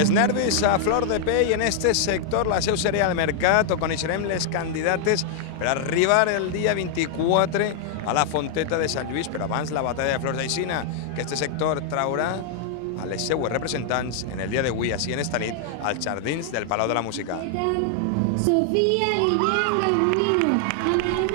Els nervis a flor de pell en este sector, la seu serà al mercat, on coneixerem les candidates per arribar el dia 24 a la Fonteta de Sant Lluís, però abans la batalla de flors d'Aixina, que este sector traurà a les seues representants en el dia d'avui, així en esta nit, als jardins del Palau de la Música.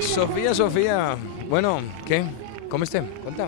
Sofía, bueno, ¿qué? ¿Cómo estem? Conta.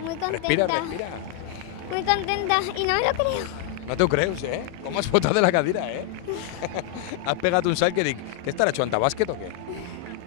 Muy contenta. Respira. Muy contenta y no me lo creo. No t'ho creus, eh? Com has botat de la cadira, eh? Has pegat un salt que dic, què estarà jugant a bàsquet o què?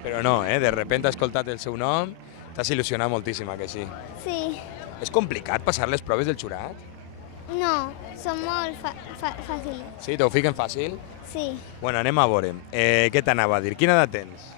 Però no, eh? De repente has escoltat el seu nom, t'has il·lusionat moltíssim, que sí? Sí. És complicat passar les proves del jurat? No, són molt fàcils. Sí, t'ho fiquen fàcil? Sí. Bueno, anem a veure. Què t'anava a dir? Quina edat tens?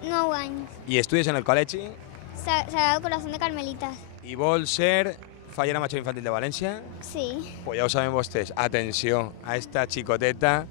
9 anys. I estudies en el col·legi? Sagrado Corazón de Carmelitas. I vols ser fallera major infantil de València? Sí. Pues ja ho saben vostès. Atenció a esta xicoteta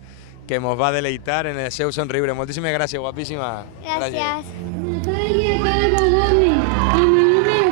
que nos va a deleitar en el seu somriure. Moltíssimes gràcies, guapíssima. Gràcies.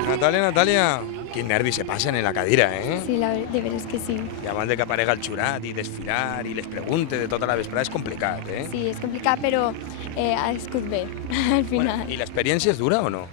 Natalia. Quins nervis se passen en la cadira, eh? Sí, de veres que sí. I abans de que aparega el jurat i desfilar i les preguntes de tota la vesprada és complicat, eh? Sí, és complicat, però ha escut bé, al final. I l'experiència és dura o no?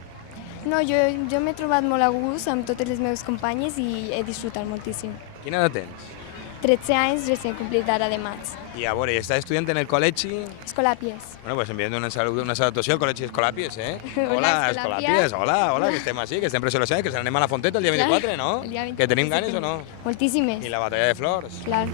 No, jo m'he trobat molt a gust amb totes les meves companyes i he disfrutat moltíssim. Quina edat tens? 13 anys, recent complit ara de maig. I a veure, estàs estudiant en el col·legi? Escolàpies. Bueno, pues enviem una salutació al col·legi Escolàpies, eh? Hola, Escolàpies, hola, que estem així, que estem pressionats, que anem a la Fonteta el dia 24, no? El dia 24, Que tenim ganes o no? Moltíssimes. I la batalla de flors. Clar.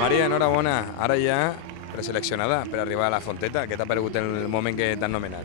Maria, enhorabona. Ara ja preseleccionada per arribar a la Fonteta. Què t'ha paregut el moment que t'han nomenat?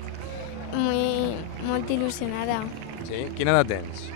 Molt il·lusionada. Sí? Quina edat tens?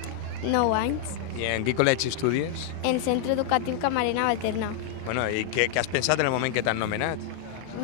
9 anys. I en quin col·legi estudies? En Centre Educatiu Camarena Valterna. Bueno, i què has pensat en el moment que t'han nomenat?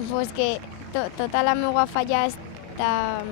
Pues que tota la meva falla està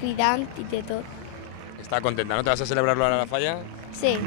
cridant i de tot. Està contenta, no? Te vas a celebrar-lo ara a la falla? Sí.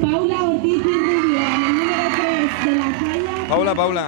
Paula Ortiz y Rubio, en el número 3 de la falla. Paula,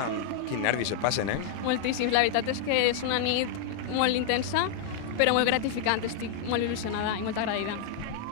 quins nervis et passen, eh? Moltíssims, la veritat és que és una nit molt intensa, però molt gratificant, estic molt il·lusionada i molt agraïda.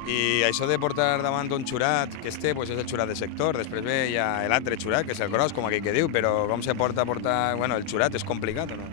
I això de portar davant un jurat, que pues és el jurat de sector, després ve ja l'altre jurat, que és el gros, com aquell que diu, però com se porta bueno, el jurat és complicat o no?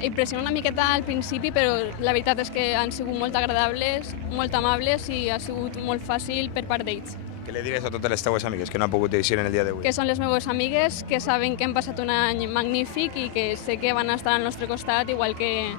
Impressiona una miqueta al principi, però la veritat és que han sigut molt agradables, molt amables i ha sigut molt fàcil per part d'ells. Què li diries a totes les teues amigues que no han pogut eixir en el dia d'avui? Que són les meves amigues, que saben que hem passat un any magnífic i que sé que van estar al nostre costat igual que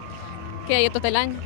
tot l'any.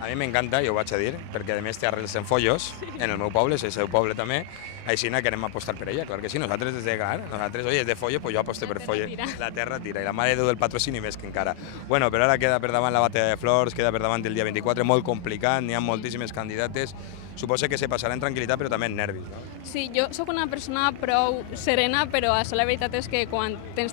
A mi m'encanta, jo ho vaig a dir, perquè a més té arrels en Follos, en el meu poble, és el seu poble també, així que anem a apostar per ella, clar que sí, nosaltres des de Gar, és de Follo, pues jo aposto per Follo. La terra tira, i la mare de Déu del patrocini més que encara. Bueno, però ara queda per davant la batalla de flors, queda per davant el dia 24, molt complicat, n'hi ha moltíssimes candidates, suposo que se passarà en tranquil·litat, però també en nervis, no? Sí, jo sóc una persona prou serena, però això la veritat és que quan tens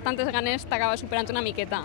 tantes ganes t'acaba superant una miqueta.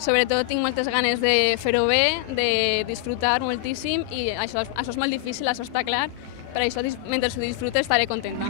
Sobretot tinc moltes ganes de fer-ho bé, de disfrutar moltíssim i això és molt difícil, això està clar, per això mentre ho disfrute estaré contenta.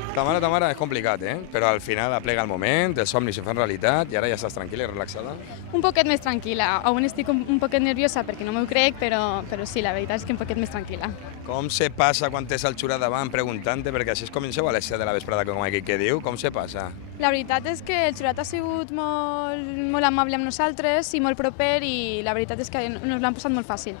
Tamara, és complicat, eh? Però al final aplega el moment, els somnis se fan realitat i ara ja estàs tranquil·la i relaxada? Un poquet més tranquil·la. Aún estic un poquet nerviosa perquè no m'ho crec, però sí, la veritat és que un poquet més tranquil·la. Com se passa quan tens el jurat davant preguntant-te, perquè així es comenceu a les 7 de la vesprada, com aquell que diu, com se passa? La veritat és que el jurat ha sigut molt amable amb nosaltres i molt proper i la veritat és que ens l'han posat molt fàcil.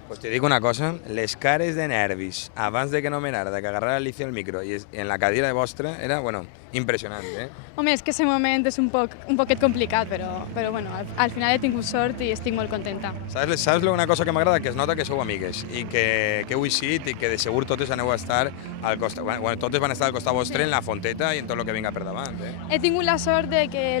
Pues te dic una cosa, les cares de nervis abans de que nomenara, de que agarrara Alicia el micro i en la cadira de vostra era, bueno, impressionant, eh? Home, és que ese moment és un poquet complicat, però bueno, al final he tingut sort i estic molt contenta. Saps una cosa que m'agrada? Que es nota que sou amigues i que heu eixit i que de segur totes aneu a estar al costat, bueno, totes van estar al costat vostre en la Fonteta i en tot el que vinga per davant, eh? He tingut la sort de que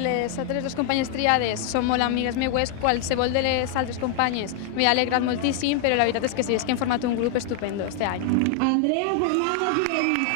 les altres dues companyes triades són molt amigues meues, qualsevol de les altres companyes m'he alegrat moltíssim, però la veritat és que sí, és que hem format un grup estupendo este any. Andrea Fernández y David.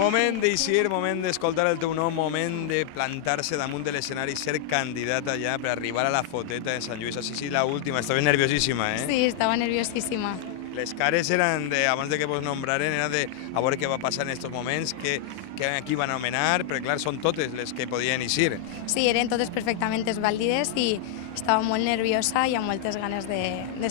Moment d'eixir, moment d'escoltar el teu nom, moment de plantar-se damunt de l'escenari, ser candidata ja per arribar a la Fonteta de Sant Lluís. Així sí, l'última, estava nerviosíssima, eh? Sí, estava nerviosíssima. Les cares eren, abans de que vos nombraren, era de a veure què va passar en aquests moments, qui va anomenar, però clar, són totes les que podien eixir. Sí, eren totes perfectament vàlides i estava molt nerviosa i amb moltes ganes de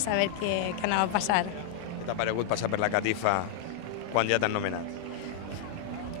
saber què anava a passar. t'ha paregut passar per la catifa quan ja t'han nomenat?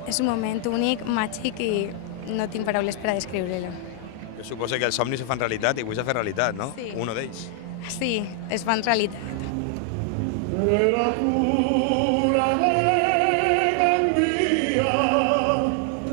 És un moment únic, màgic i no tinc paraules per a descriure-lo. Jo suposo que els somnis se fan realitat i avui s'ha fet realitat, no? Sí. Uno d'ells. Sí, es fan realitat.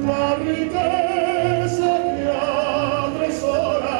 La riquesa que atresora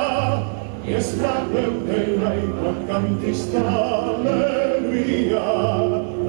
i és la veu de l'aigua cantista alegria,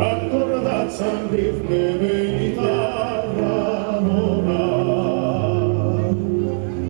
acordats amb ritme de